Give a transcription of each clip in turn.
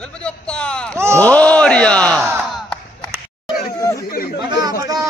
गणपती बाप्पा मोरया। बघा बघा,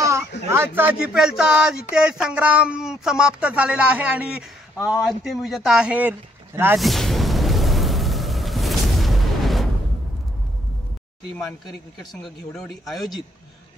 आजचा जीपीएलचा इथे संग्राम समाप्त झालेला आहे आणि अंतिम विजेता आहे मानकरी क्रिकेट संघ घेवडेवाडी आयोजित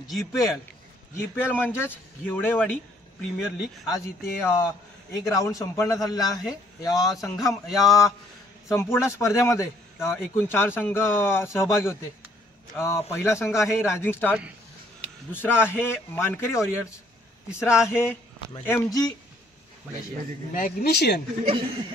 जीपीएल म्हणजेच घेवडेवाडी प्रीमियर लीग। आज इथे एक राऊंड संपन्न झालेला आहे। या संपूर्ण स्पर्धेमध्ये एकूण 4 संघ सहभागी होते। पहिला संघ आहे रायझिंग स्टार्स, दुसरा आहे मानकरी वॉरियर्स, तिसरा आहे MG मॅग्नेशियन,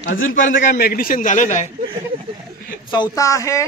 अजूनपर्यंत काय मॅग्नेशियन झालं नाही, चौथा आहे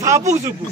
साबू झुपू,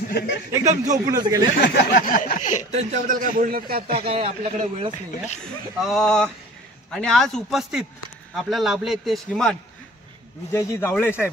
एकदम झोपूनच गेले त्यांच्याबद्दल काय बोलण्यात काय आता काय आपल्याकडे वेळच नाही आहे। आणि आज उपस्थित आपल्याला लाभले ते श्रीमान विजयजी जावळे साहेब।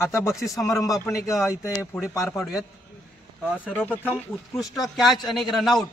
आता बक्षीस समारंभ आपण एक इथे पुढे पार पाडूयात। सर्वप्रथम उत्कृष्ट कॅच आणि एक रनआउट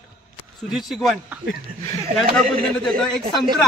सुजित शिगवण यांना आपण देण्यात येतो एक संत्रा।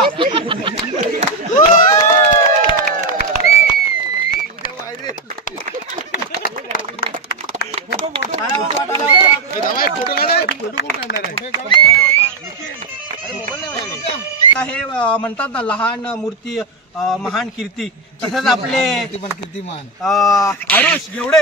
हे म्हणतात ना, लहान मूर्ती महान कीर्ती, तसंच आपले कीर्तिमान आरुष घेवडे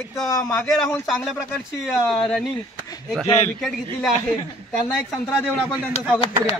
एक मागे राहून चांगल्या प्रकारची रनिंग एक विकेट घेतलेली आहे, त्यांना एक संत्रा देऊन आपण त्यांचं स्वागत करूया।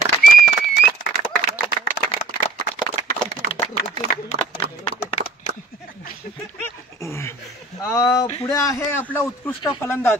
पुढे आहे आपला उत्कृष्ट फलंदाज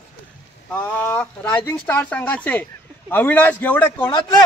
रायझिंग स्टार संघाचे अविनाश घेवडे कोणातले,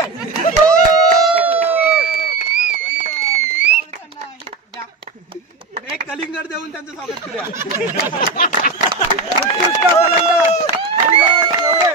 एक कलिंगड देऊन त्यांचं स्वागत करूया। उत्कृष्ट फलंदाज अविनाश घेवडे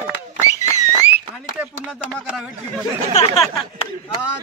आणि ते पुन्हा जमा करावे टीममध्ये।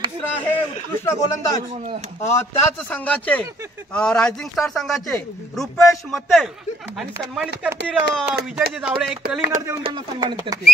दुसरा आहे उत्कृष्ट गोलंदाज त्याच संघाचे रायझिंग स्टार संघाचे रुपेश मते आणि सन्मानित करतील विजयजी जावळे, एक कलिंगड देऊन त्यांना सन्मानित करतील।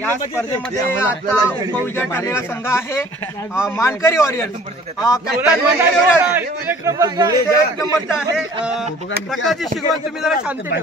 या स्पर्धेमध्ये आता उपविजय ठरलेला संघ आहे मानकरी वॉरियर्स। कॅप्टन मानकरी वॉरियर्स एक नंबरचा आहे प्रकाश शिगवण, तुम्ही जरा शांत ठेवा।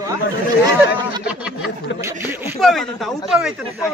उपविजेता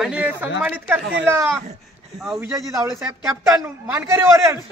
आणि सन्मानित करतील विजयजी जावळे साहेब, कॅप्टन मानकरी वॉरियर्स।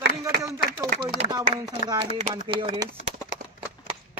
कलिंगड देऊन त्यांचा उपविजेता म्हणून संघ आहे मानकरी वॉरियर्स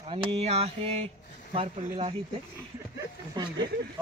आणि आहे पार पडलेला आहे इथे।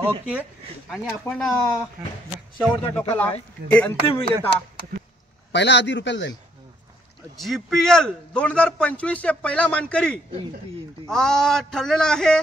ओके, आणि आपण शेवटच्या टोकाला अंतिम विजेता पहिला आधी रुपयाला जाईल जीपीएल 2025 चे पहिला मानकरी ठरलेला आहे।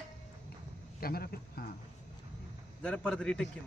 जरा परत रिटेक घे।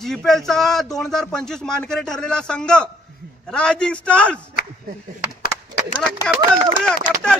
जीपीएलचा 2025 मानकरी ठरलेला संघ रायझिंग स्टार्स। जरा कॅप्टन बोलूया, कॅप्टन।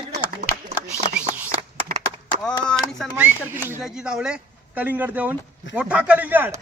आणि सन्मानित करतील विजयजी जावळे कलिंगड देऊन, मोठा कलिंगड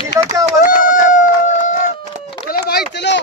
किलोच्या वजनामध्ये मोठा कलिंगड। चलो भाई चलो।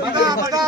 बघा बघा,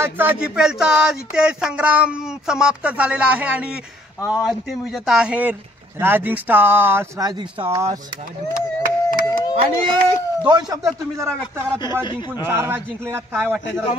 आजचा जीपीएलचा इथे संग्राम समाप्त झालेला आहे आणि अंतिम विजेता आहे रायझिंग स्टार्स। आणि 2 शब्द तुम्ही जरा व्यक्त करा, तुम्हाला जिंकून 4 मॅच जिंकलेला काय वाटतंय जरा?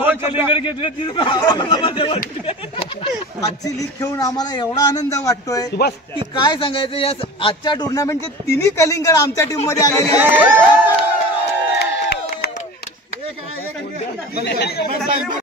आजची लीग खेळून आम्हाला एवढा आनंद वाटतोय की काय सांगायचं। या आजच्या टुर्नामेंटचे 3 कलिंगड आमच्या टीम मध्ये आलेले आहेत।